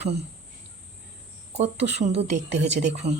দেখুন কত সুন্দর দেখতে হয়েছে। দেখুন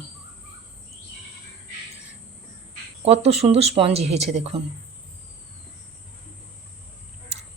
কত সুন্দর স্পঞ্জি হয়েছে। দেখুন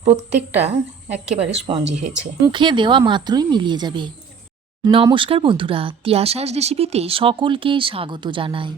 প্রত্যেকটা একেবারে স্পঞ্জি হয়েছে, মুখে দেওয়া মাত্রই মিলিয়ে যাবে। নমস্কার বন্ধুরা, তিয়াশাস রেসিপিতে সকলকে স্বাগত জানাই।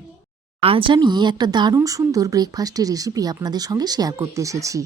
আজ আমি একটা দারুণ সুন্দর ব্রেকফাস্টের রেসিপি আপনাদের সঙ্গে শেয়ার করতে এসেছি।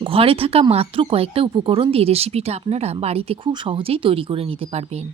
ঘরে থাকা মাত্র কয়েকটা উপকরণ দিয়ে রেসিপিটা আপনারা বাড়িতে খুব সহজেই তৈরি করে নিতে পারবেন।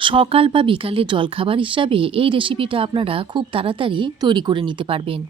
সকাল বা বিকালের জলখাবার হিসাবে এই রেসিপিটা আপনারা খুব তাড়াতাড়ি তৈরি করে নিতে পারবেন।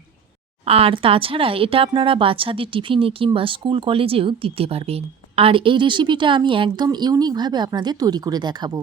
আর তাছাড়া এটা আপনারা বাচ্চাদের টিফিনে কিংবা স্কুল কলেজেও দিতে পারবেন। আর এই রেসিপিটা আমি একদম ইউনিকভাবে আপনাদের তৈরি করে দেখাবো।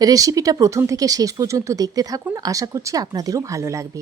রেসিপিটা প্রথম থেকে শেষ পর্যন্ত দেখতে থাকুন, আশা করছি আপনাদেরও ভালো লাগবে।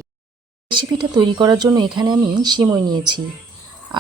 রেসিপিটা তৈরি করার জন্য এখানে আমি সিমই নিয়েছি,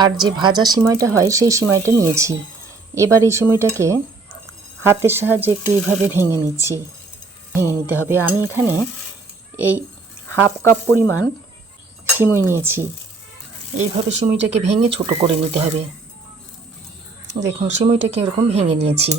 আর যে ভাজা সিমইটা হয় সেই সিমইটা নিয়েছি। এবার এই সিমইটাকে হাতের সাহায্যে একটু এইভাবে ভেঙে নিচ্ছি। ভেঙে নিতে হবে। আমি এখানে এই হাফ কাপ পরিমাণ সিমই নিয়েছি। এইভাবে সিমইটাকে ভেঙে ছোট করে নিতে হবে। দেখুন সিমইটাকে এরকম ভেঙে নিয়েছি।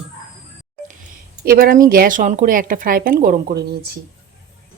এবার আমি গ্যাস অন করে একটা ফ্রাই প্যান গরম করে নিয়েছি।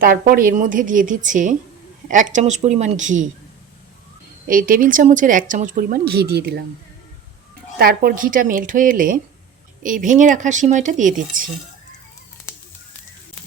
তারপর এর মধ্যে দিয়ে দিচ্ছে 1 চামচ পরিমাণ ঘি। এই টেবিল চামচের 1 চামচ পরিমাণ ঘি দিয়ে দিলাম। তারপর ঘিটা মেল্ট হয়ে এলে এই ভেঙে রাখা সিমইটা দিয়ে দিচ্ছি।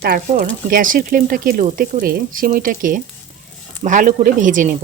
তারপর গ্যাসের ফ্লেমটাকে লোতে করে সিমইটাকে ভালো করে ভেজে নেব।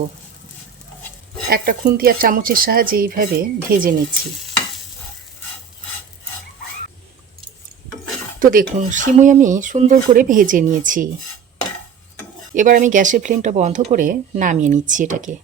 একটা খুন্তি আর চামচের সাহায্যে এইভাবে ভেজে নিচ্ছি। তো দেখুন সিমই আমি সুন্দর করে ভেজে নিয়েছি। এবার আমি গ্যাসের ফ্লেমটা বন্ধ করে নামিয়ে নিচ্ছি এটাকে।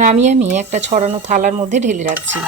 নামিয়ে আমি একটা ছড়ানো থালার মধ্যে ঢেলে রাখছি।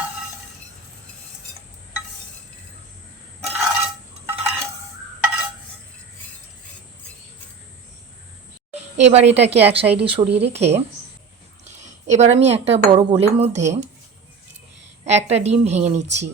এবার এটাকে এক সাইডে সরিয়ে রেখে এবার আমি একটা বড় বোলের মধ্যে একটা ডিম ভেঙে নিচ্ছি।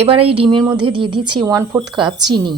এবার এই ডিমের মধ্যে দিয়ে দিচ্ছি 1/4 কাপ চিনি।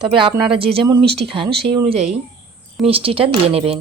তবে আপনারা যে যেমন মিষ্টি খান সেই অনুযায়ী মিষ্টিটা দিয়ে নেবেন।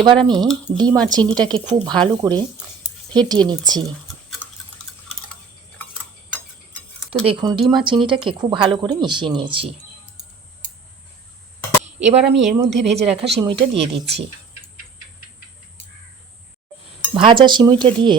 এবার আমি ডিম আর চিনিটাকে খুব ভালো করে ফেটিয়ে নিচ্ছি। তো দেখুন ডিম আর চিনিটাকে খুব ভালো করে মিশিয়ে নিয়েছি। এবার আমি এর মধ্যে ভেজে রাখা সিমইটা দিয়ে দিচ্ছি। ভাজা সিমইটা দিয়ে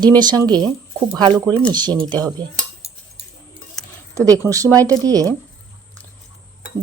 ডিমের সঙ্গে খুব ভালো করে মিশিয়ে নিতে হবে। তো দেখুন সিমইটা দিয়ে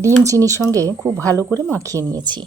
ডিম চিনির সঙ্গে খুব ভালো করে মাখিয়ে নিয়েছি।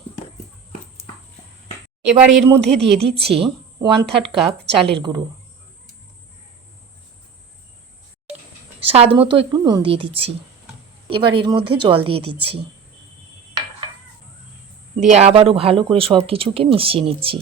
এবার এর মধ্যে দিয়ে দিচ্ছি 1/3 কাপ চালের গুঁড়ো। স্বাদ মতো একটু নুন দিয়ে দিচ্ছি। এবার এর মধ্যে জল দিয়ে দিচ্ছি। দিয়ে আবারও ভালো করে সব কিছুকে মিশিয়ে নিচ্ছি।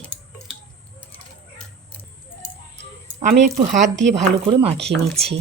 আমি একটু হাত দিয়ে ভালো করে মাখিয়ে নিচ্ছি।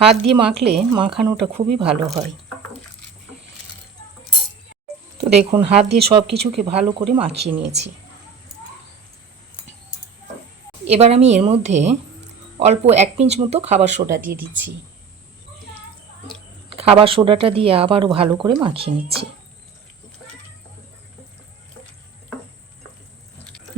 হাত দিয়ে মাখলে মাখানোটা খুবই ভালো হয়। তো দেখুন হাত দিয়ে সব কিছুকে ভালো করে মাখিয়ে নিয়েছি। এবার আমি এর মধ্যে অল্প 1 পিঞ্চ মতো খাবার সোডা দিয়ে দিচ্ছি। খাবার সোডাটা দিয়ে আবারও ভালো করে মাখিয়ে নিচ্ছি।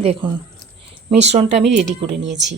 দেখুন মিশ্রণটা আমি রেডি করে নিয়েছি।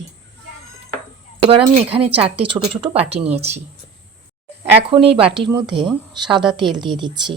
এবার আমি এখানে 4টে ছোট ছোট বাটি নিয়েছি। এখন এই বাটির মধ্যে সাদা তেল দিয়ে দিচ্ছি।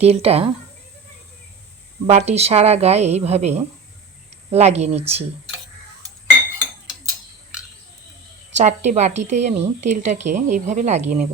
তেলটা বাটির সারা গায়ে এইভাবে লাগিয়ে নিচ্ছি। 4টে বাটিতেই আমি তেলটাকে এইভাবে লাগিয়ে নেব।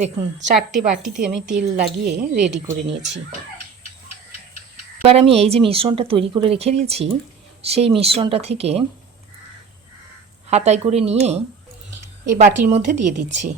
দেখুন 4টে বাটিতে আমি তেল লাগিয়ে রেডি করে নিয়েছি। এবার আমি এই যে মিশ্রণটা তৈরি করে রেখে দিয়েছি সেই মিশ্রণটা থেকে হাতায় করে নিয়ে এই বাটির মধ্যে দিয়ে দিচ্ছি।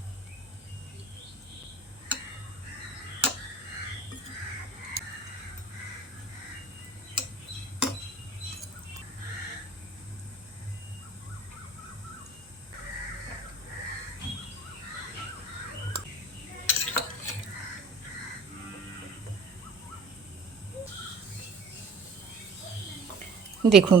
দেখুন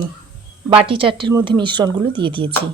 বাটি চারটের মধ্যে মিশ্রণগুলো দিয়ে দিয়েছি।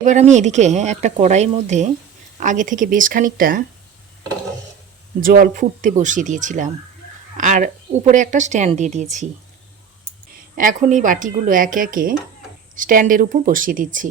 এবার আমি এদিকে একটা কড়াইয়ের মধ্যে আগে থেকে বেশ খানিকটা জল ফুটতে বসিয়ে দিয়েছিলাম, আর উপরে একটা স্ট্যান্ড দিয়ে দিয়েছি। এখন এই বাটিগুলো একে একে স্ট্যান্ডের উপর বসিয়ে দিচ্ছি।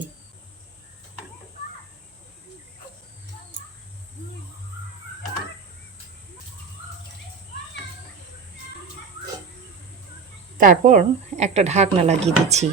তারপর একটা ঢাকনা লাগিয়ে দিচ্ছি,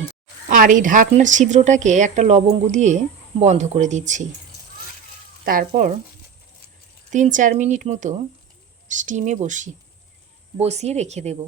আর এই ঢাকনার ছিদ্রটাকে একটা লবঙ্গ দিয়ে বন্ধ করে দিচ্ছি। তারপর 3-4 মিনিট মতো স্টিমে বসিয়ে রেখে দেব।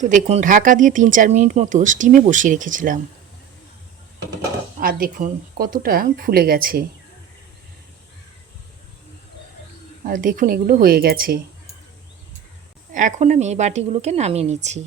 তো দেখুন ঢাকা দিয়ে 3-4 মিনিট মতো স্টিমে বসিয়ে রেখেছিলাম, আর দেখুন কতটা ফুলে গেছে। আর দেখুন এগুলো হয়ে গেছে। এখন আমি এই বাটিগুলোকে নামিয়ে নিচ্ছি।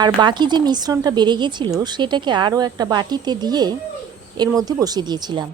আর বাকি যে মিশ্রণটা বেড়ে গিয়েছিল সেটাকে আরও একটা বাটিতে দিয়ে এর মধ্যে বসিয়ে দিয়েছিলাম।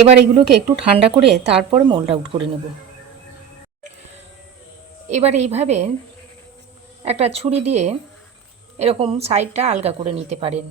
এবার এগুলোকে একটু ঠান্ডা করে তারপরে মোল্ড আউট করে নেব। এবার এইভাবে একটা ছুরি দিয়ে এরকম সাইডটা আলগা করে নিতে পারেন।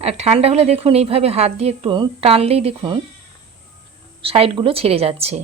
আর ঠান্ডা হলে দেখুন এইভাবে হাত দিয়ে একটু টানলেই দেখুন সাইডগুলো ছেড়ে যাচ্ছে।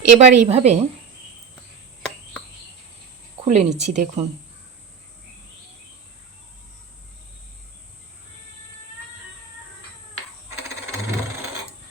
এবার এইভাবে খুলে নিচ্ছি দেখুন।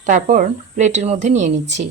তারপর প্লেটের মধ্যে নিয়ে নিচ্ছি।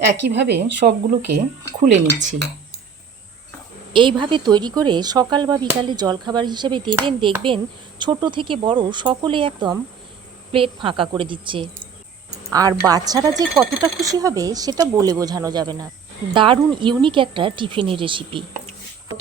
একইভাবে সবগুলোকে খুলে নিচ্ছি। এইভাবে তৈরি করে সকাল বা বিকালে জলখাবার হিসেবে দেবেন, দেখবেন ছোট থেকে বড় সকলে একদম প্লেট ফাঁকা করে দিচ্ছে। আর বাচ্চারা যে কতটা খুশি হবে সেটা বলে বোঝানো যাবে না। দারুণ ইউনিক একটা টিফিনের রেসিপি। কত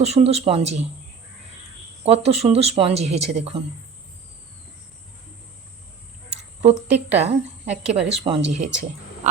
সুন্দর স্পঞ্জি হয়েছে দেখুন। প্রত্যেকটা একেবারে স্পঞ্জি হয়েছে,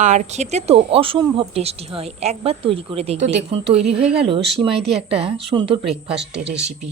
আর খেতে তো অসম্ভব টেস্টি হয়, একবার তৈরি করে তো দেখবেন। দেখুন তৈরি হয়ে গেল সিমাই দিয়ে একটা সুন্দর ব্রেকফাস্টের রেসিপি।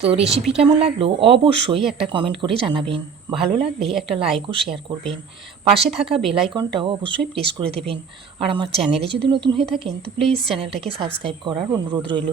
তো রেসিপি কেমন লাগলো অবশ্যই একটা কমেন্ট করে জানাবেন। ভালো লাগলে একটা লাইক ও শেয়ার করবেন। পাশে থাকা বেল আইকনটাও অবশ্যই প্রেস করে দেবেন। আর আমার চ্যানেলে যদি নতুন হয়ে থাকেন তো প্লিজ চ্যানেলটাকে সাবস্ক্রাইব করার অনুরোধ রইল।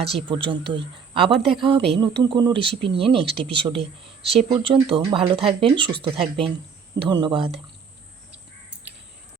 আজ এই পর্যন্তই। আবার দেখা হবে নতুন কোনো রেসিপি নিয়ে নেক্সট এপিসোডে। সে পর্যন্ত ভালো থাকবেন, সুস্থ থাকবেন। ধন্যবাদ।